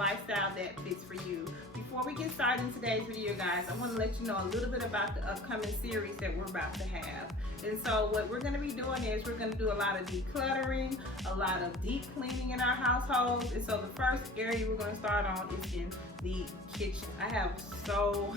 lifestyle that fits for you. Before we get started in today's video, guys, I want to let you know a little bit about the upcoming series that we're about to have. And so what we're going to be doing is we're going to do a lot of decluttering, a lot of deep cleaning in our households. And so the first area we're going to start on is in the kitchen. I have so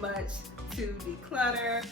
much to declutter,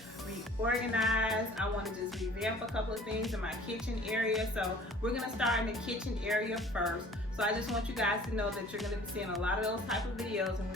reorganize. I want to just revamp a couple of things in my kitchen area. So we're going to start in the kitchen area first. So I just want you guys to know that you're going to be seeing a lot of those type of videos, and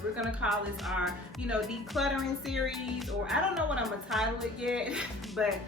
we're going to call this our, decluttering series, or I don't know what I'm going to title it yet, but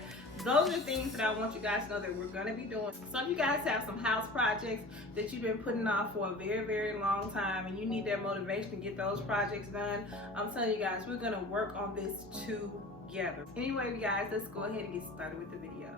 those are things that I want you guys to know that we're going to be doing. Some of you guys have some house projects that you've been putting off for a very, very long time, and you need that motivation to get those projects done. I'm telling you guys, we're going to work on this together. Anyway, you guys, let's go ahead and get started with the video.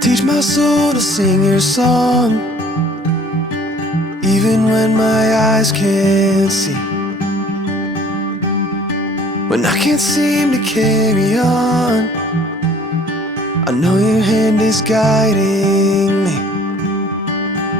Teach my soul to sing your song, even when my eyes can't see. When I can't seem to carry on, I know your hand is guiding me.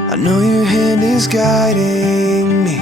I know your hand is guiding me.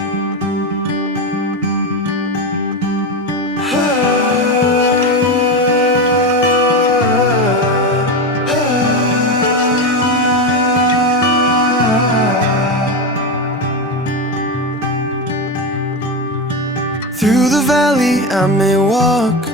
Through the valley I may walk,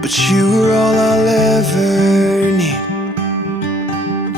but you are all I'll ever need.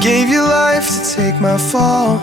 Gave your life to take my fall,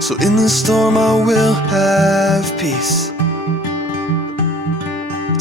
so in the storm I will have peace.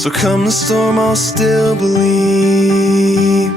So come the storm, I'll still believe.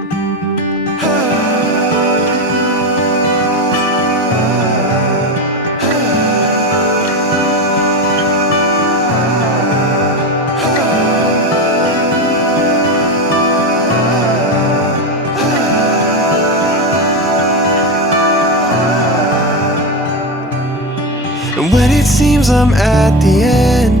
And when it seems I'm at the end,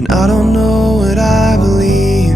and I don't know what I believe,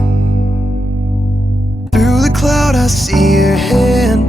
through the cloud I see your hand,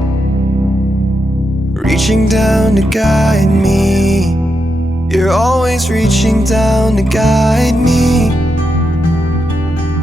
reaching down to guide me. You're always reaching down to guide me,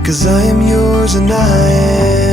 'cause I am yours and I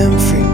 am free.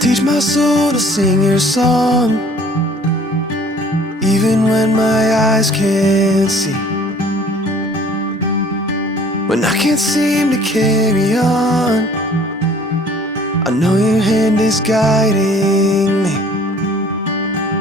Teach my soul to sing your song, even when my eyes can't see. When I can't seem to carry on, I know your hand is guiding me.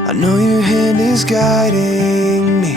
I know your hand is guiding me.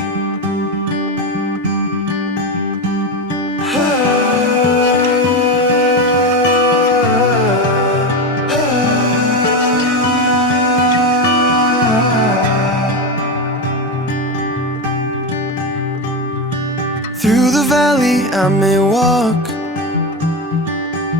I may walk,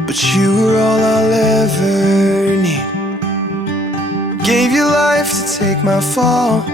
but you were all I'll ever need. Gave you life to take my fall.